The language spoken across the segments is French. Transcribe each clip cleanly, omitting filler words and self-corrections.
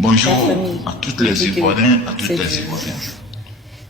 Bonjour La famille, à toutes les Ivoiriens, à toutes les Dieu. Ivoiriennes.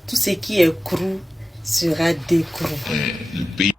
Tout ce qui est cru sera décru. Le pays,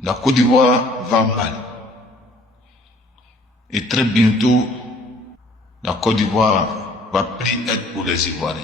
la Côte d'Ivoire va mal. Et très bientôt, la Côte d'Ivoire va plus être pour les Ivoiriens.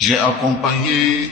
J'ai accompagné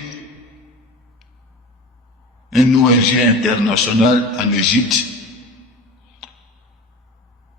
un ONG international en Égypte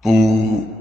pour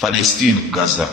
Palestine, Gaza.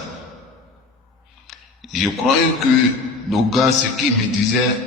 Je croyais que nos gars, ce qu'ils me disaient,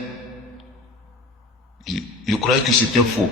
je croyais que c'était faux.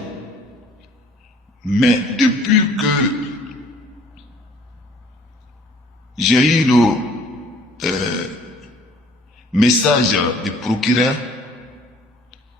Mais depuis que j'ai eu le message du procureur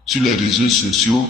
sur les réseaux sociaux,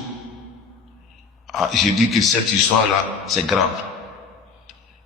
j'ai dit que cette histoire-là, c'est grave.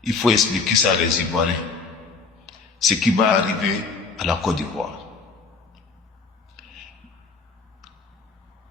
Il faut expliquer ça à les Ivoiriens. Ce qui va arriver à la Côte d'Ivoire.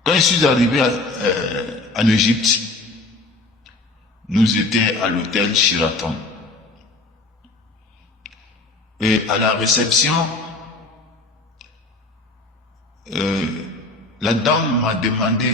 Quand je suis arrivé en Égypte, nous étions à l'hôtel Sheraton. Et à la réception, la dame m'a demandé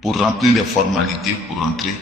pour remplir les formalités pour entrer.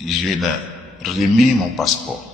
Je lui ai remis mon passeport.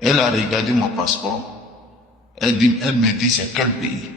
Elle a regardé mon passeport. Elle me dit c'est quel pays?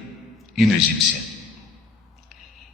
Une Égyptienne.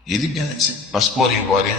J'ai dit bien, c'est passeport ivoirien.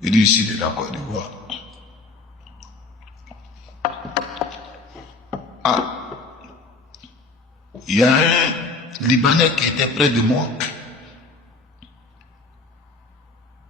Il dit ici de la Côte d'Ivoire. Ah, il y a un Libanais qui était près de moi.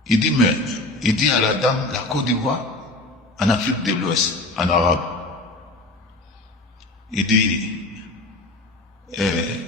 Il dit à la dame, la Côte d'Ivoire, en Afrique de l'Ouest, en arabe. Il dit,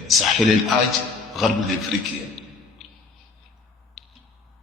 Sahel el-Hajj, Gharb l'Afrique.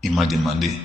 Il m'a demandé.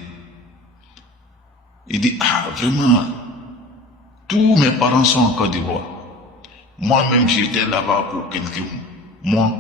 Il dit, ah, vraiment, tous mes parents sont en Côte d'Ivoire. Moi-même, j'étais là-bas pour quelques mois. Moi,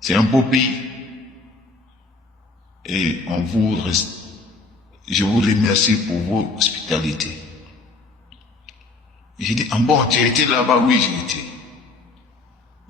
c'est un beau pays. Et je vous remercie pour vos hospitalités. J'ai dit, ah bon, tu as été là-bas? Oui, j'ai été.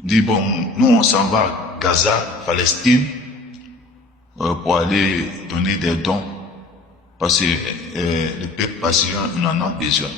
Il dit, bon, nous, on s'en va à Gaza, Palestine, pour aller donner des dons, parce que le peuple palestinien en a besoin.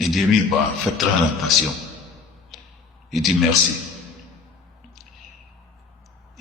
Il dit, oui, bah, faites très attention. Il dit, merci.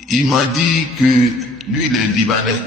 Il m'a dit que lui, il est Libanais,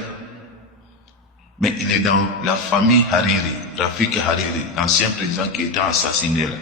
mais il est dans la famille Hariri, Rafik Hariri, l'ancien président qui était assassiné là,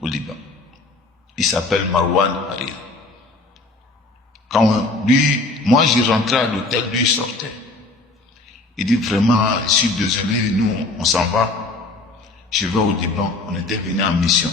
au Liban. Il s'appelle Marwan Hariri. Quand lui, moi je rentrais à l'hôtel, lui il sortait. Il dit vraiment, je suis désolé, nous on s'en va. Je vais au Liban, on était venu en mission.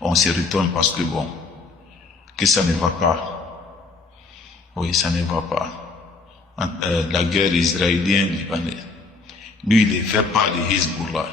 On se retourne parce que bon, que ça ne va pas. Oui, ça ne va pas. La guerre israélienne-libanaise. Lui, il est fait par les Hezbollah.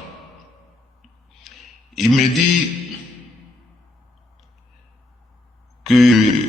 Il me dit que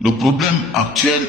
le problème actuel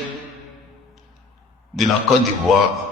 de la Côte d'Ivoire,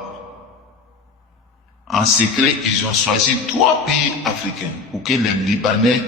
en secret, ils ont choisi 3 pays africains pour que les Libanais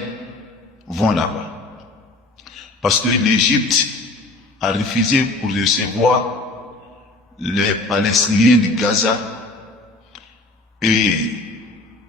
vont là-bas. Parce que l'Égypte a refusé pour recevoir les Palestiniens de Gaza et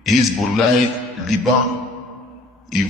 Hezbollah, Liban, ils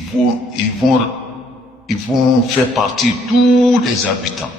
vont faire partir tous les habitants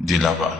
de là-bas.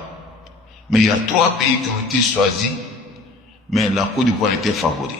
Mais il y a 3 pays qui ont été choisis, mais la Côte d'Ivoire était favori.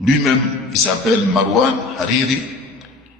Lui-même, il s'appelle Marwan Hariri,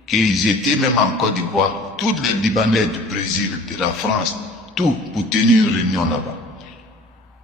qu'ils étaient même en Côte d'Ivoire, tous les Libanais du Brésil, de la France, tout pour tenir une réunion là-bas.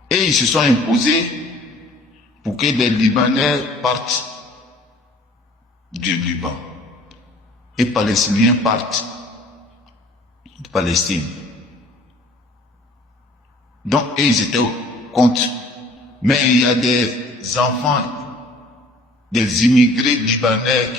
Et ils se sont imposés pour que les Libanais partent du Liban et les Palestiniens partent de Palestine. Donc, ils étaient contre. Mais il y a des enfants, des immigrés libanais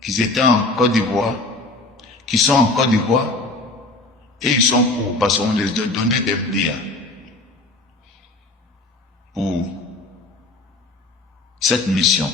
qui étaient en Côte d'Ivoire, qui sont en Côte d'Ivoire, et ils sont pour, parce qu'on les a donné des milliards pour cette mission.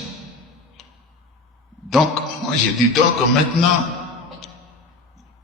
Donc, moi j'ai dit, donc maintenant,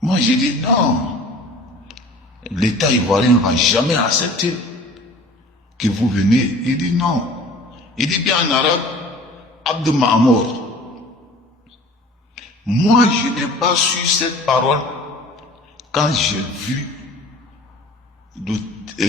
moi j'ai dit non. L'État ivoirien ne va jamais accepter que vous venez. Il dit non. Il dit bien en arabe, Abdou Mahmoud. Moi, je n'ai pas su cette parole quand j'ai vu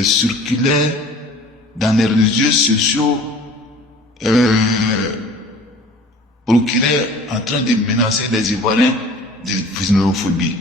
circuler dans les réseaux sociaux procureur en train de menacer les Ivoiriens de xénophobie.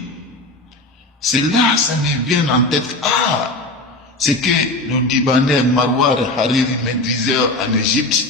C'est là, ça me vient en tête. Ah, c'est que le Libanais Marwar Hariri me disait en Égypte.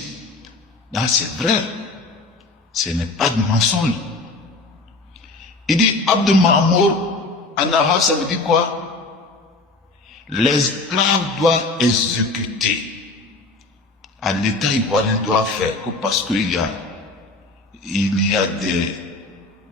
Là, c'est vrai. Ce n'est pas de mensonge. Il dit, Abdou Mahmoud, en arabe, ça veut dire quoi? L'esclave doit exécuter. À l'État ivoirien doit faire, parce qu'il y a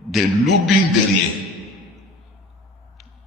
des lobbies derrière.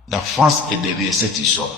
La France est derrière cette histoire.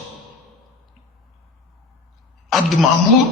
Abdou Mahmoud,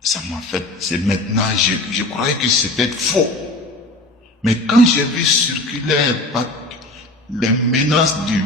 ça m'a fait, c'est maintenant, je croyais que c'était faux. Mais quand j'ai vu circuler les menaces du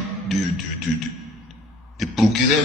procureur,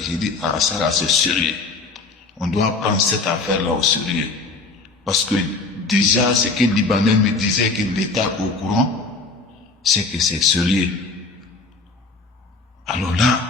j'ai dit, ah ça là c'est sérieux. On doit prendre cette affaire-là au sérieux. Parce que déjà, ce que les Libanais me disaient que l'État est au courant, c'est que c'est sérieux. Alors là,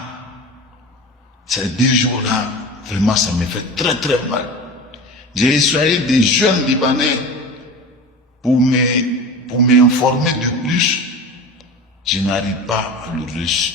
ces 2 jours-là, vraiment ça me fait très très mal. J'ai essayé des jeunes Libanais pour m'informer de plus. Je n'arrive pas à le russe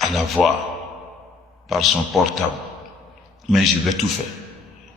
à la voir par son portable. Mais je vais tout faire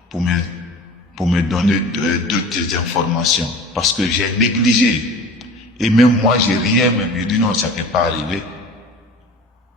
pour me donner d'autres informations. Parce que j'ai négligé. Et même moi, j'ai rien, même je dis non, ça ne peut pas arriver.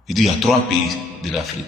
Il dit, il y a 3 pays de l'Afrique.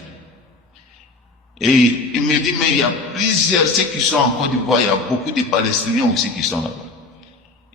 Et il me dit, mais il y a plusieurs, ceux qui sont en Côte d'Ivoire, il y a beaucoup de Palestiniens aussi qui sont là-bas.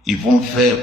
Ils vont faire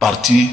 partie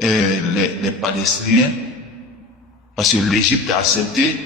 les Palestiniens, parce que l'Égypte a accepté,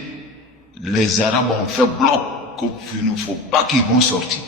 les Arabes ont fait bloc, qu'il ne faut pas qu'ils vont sortir.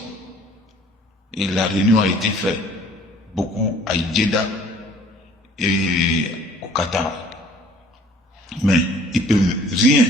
Et la réunion a été faite, beaucoup à Jeddah et au Qatar. Mais ils ne peuvent rien.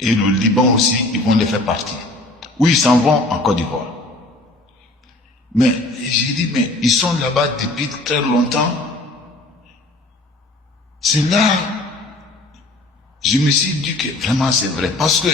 Et le Liban aussi, ils vont les faire partie. Oui, ils s'en vont en Côte d'Ivoire. Mais j'ai dit, mais ils sont là-bas depuis très longtemps. C'est là, je me suis dit que vraiment c'est vrai. Parce que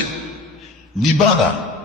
Liban là,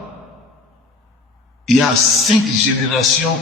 il y a 5 générations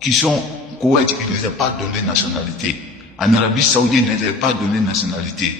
qui sont Koweït qui ne les a pas donné nationalité. En Arabie Saoudite, ne les a pas donné nationalité.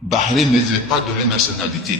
Bahreïn ne les a pas donné nationalité.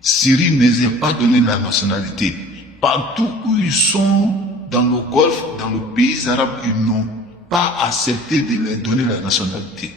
Syrie ne les a pas donné la nationalité. Partout où ils sont dans le Golfe, dans les pays arabes, ils n'ont pas accepté de leur donner la nationalité.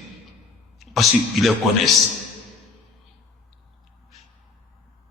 Parce qu'ils les connaissent.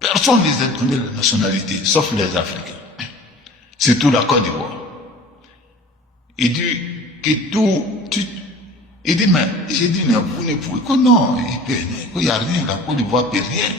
Personne ne les a donné la nationalité, sauf les Africains. Surtout la Côte d'Ivoire. Il dit que il dit, mais j'ai dit, mais vous ne pouvez que non, il n'y a rien, la Côte d'Ivoire ne peut rien.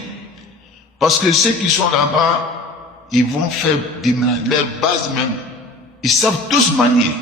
Parce que ceux qui sont là-bas, ils vont faire leur base même. Ils savent tous manier.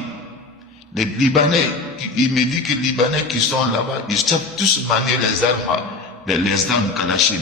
Les Libanais, il me dit que les Libanais qui sont là-bas, ils savent tous manier les armes, les armes Kalachim.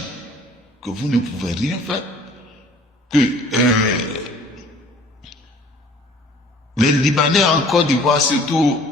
Que vous ne pouvez rien faire. Que les Libanais en Côte d'Ivoire, surtout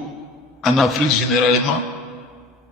en Afrique généralement,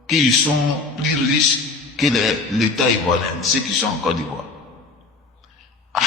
qu'ils sont plus riches que l'État ivoirien, ceux qui sont en Côte d'Ivoire. Ah,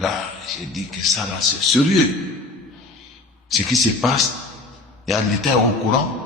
là, j'ai dit que ça là, c'est sérieux. Ce qui se passe, il y a l'État au courant.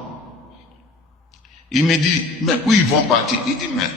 Il me dit, mais où ils vont partir? Il dit, mais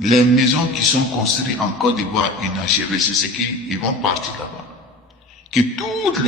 les maisons qui sont construites en Côte d'Ivoire inachevées, c'est ce qu'ils vont partir là-bas. Que toutes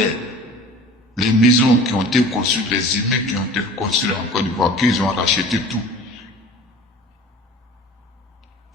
les maisons qui ont été construites, les immeubles qui ont été construits en Côte d'Ivoire, qu'ils ont racheté tout.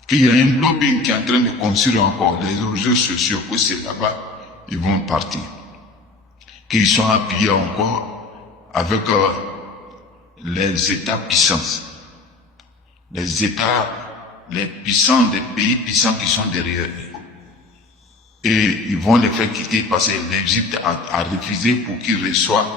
Qu'il y a un lobbying qui est en train de construire encore les réseaux sociaux, que c'est là-bas, ils vont partir. Qu'ils sont appuyés encore avec les États puissants. Les États, les puissants des pays puissants qui sont derrière eux. Et ils vont les faire quitter parce que l'Égypte a refusé pour qu'ils reçoivent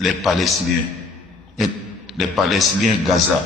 les Palestiniens. Les Palestiniens Gaza.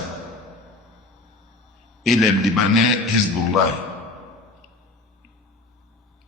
Et les Libanais Hezbollah.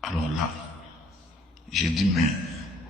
Alors là, j'ai dit, mais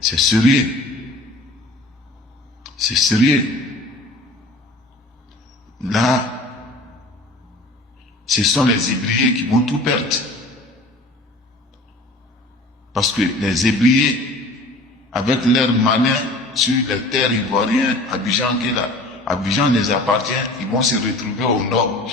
c'est sérieux. C'est sérieux. Là, ce sont les Hébreux qui vont tout perdre. Parce que les Hébreux, avec leur malin sur les terres ivoiriennes, Abidjan qui est là, Abidjan les appartient, ils vont se retrouver au nord.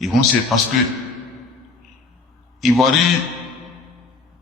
Ils vont se... Parce que Ivoirien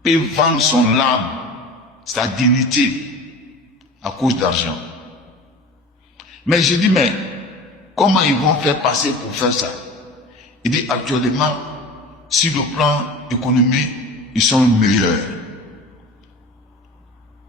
peut vendre son âme, sa dignité, à cause d'argent. Mais je dis, mais comment ils vont faire passer pour faire ça? Il dit, actuellement, sur le plan économique, ils sont meilleurs.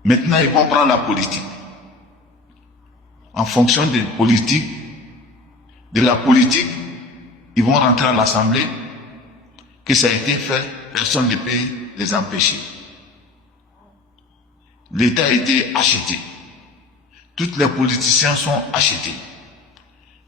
Maintenant, ils vont prendre la politique. En fonction de la politique, ils vont rentrer à l'Assemblée, que ça a été fait, personne ne peut les empêcher. L'État a été acheté. Tous les politiciens sont achetés.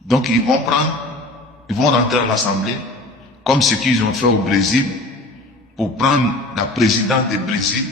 Donc ils vont rentrer à l'Assemblée, comme ce qu'ils ont fait au Brésil, pour prendre la présidence du Brésil.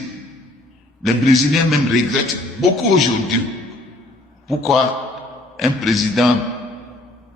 Les Brésiliens même regrettent beaucoup aujourd'hui pourquoi un président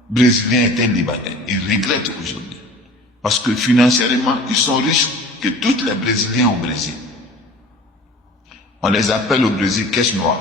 brésilien est un Libanais. Ils regrettent aujourd'hui. Parce que financièrement, ils sont riches que tous les Brésiliens au Brésil. On les appelle au Brésil caisse noire.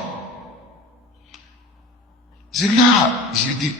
C'est là, j'ai dit,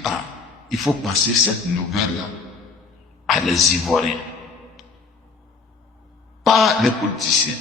il faut passer cette nouvelle-là à les Ivoiriens. Pas les politiciens.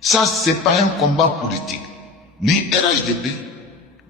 Ça, c'est pas un combat politique. Ni RHDP,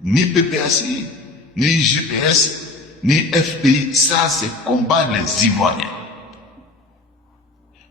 ni PPACI, ni GPS, ni FPI. Ça, c'est combat les Ivoiriens.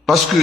Parce que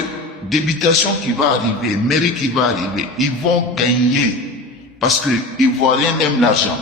débitation qui va arriver, mairie qui va arriver, ils vont gagner. Parce que les Ivoiriens aiment l'argent.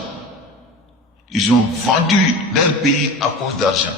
Ils ont vendu leur pays à cause d'argent.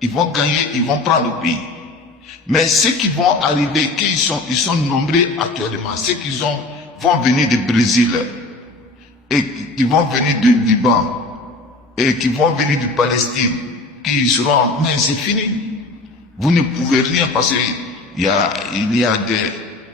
Ils vont gagner, ils vont prendre le pays. Mais ceux qui vont arriver, ils sont nombreux actuellement, ceux qui vont venir du Brésil, et qui vont venir du Liban, et qui vont venir du Palestine, qui seront, mais c'est fini. Vous ne pouvez rien parce qu'il y a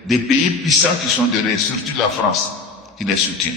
des pays puissants qui sont derrière, surtout la France, qui les soutient.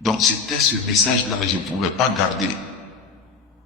Donc c'était ce message-là que je ne pouvais pas garder.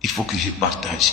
Il faut que je partage.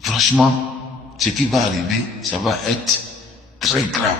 Franchement, ce qui va arriver, ça va être très grave.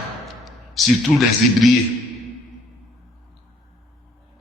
Surtout les Hébreux.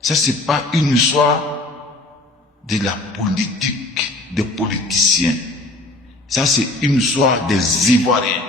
Ça, c'est pas une histoire de la politique, des politiciens. Ça, c'est une histoire des Ivoiriens.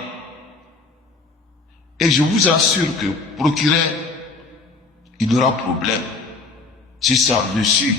Et je vous assure que procureur, il aura problème. Si ça réussit,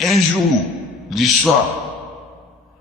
un jour, l'histoire,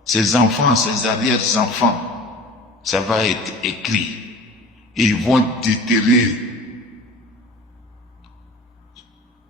ses enfants, ses arrière-enfants, ça va être écrit. Et ils vont déterrer.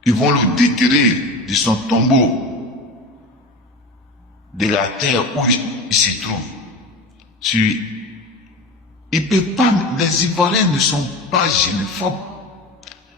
Ils vont le déterrer de son tombeau, de la terre où il se trouve. Il peut pas, les Ivoiriens ne sont pas xénophobes.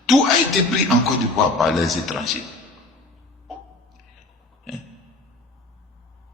Tout a été pris en Côte d'Ivoire par les étrangers.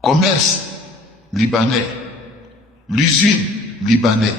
Commerce libanais, l'usine libanais,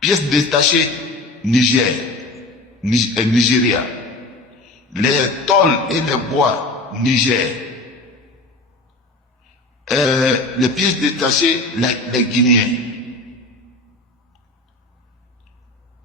pièces détachées Nigeria, les tôles et les bois Niger, les pièces détachées les Guinéens,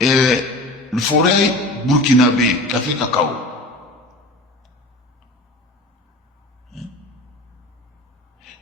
et le forêt burkinabé, café cacao.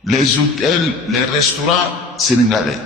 Les hôtels, les restaurants sénégalais,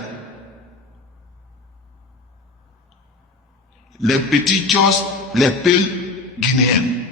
les petits kiosques, les pelles guinéennes,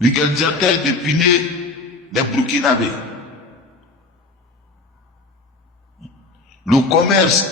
l'égalisateur de Pinet, les burkinabés, le commerce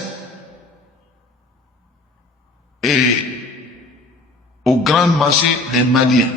et au grand marché, les Maliens.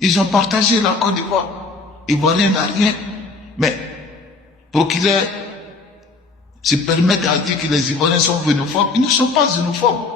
Ils ont partagé la Côte d'Ivoire. Ivoirien n'a rien. Mais pour qu'il se permette à dire que les Ivoiriens sont xénophobes, ils ne sont pas xénophobes.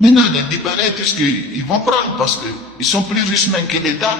Maintenant, les Libanais disent qu'ils vont prendre parce qu'ils sont plus riches même que l'État.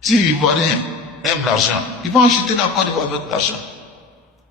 Si les Ivoiriens aiment l'argent, ils vont acheter la Côte d'Ivoire avec l'argent.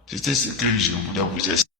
C'était ce que je voulais vous expliquer.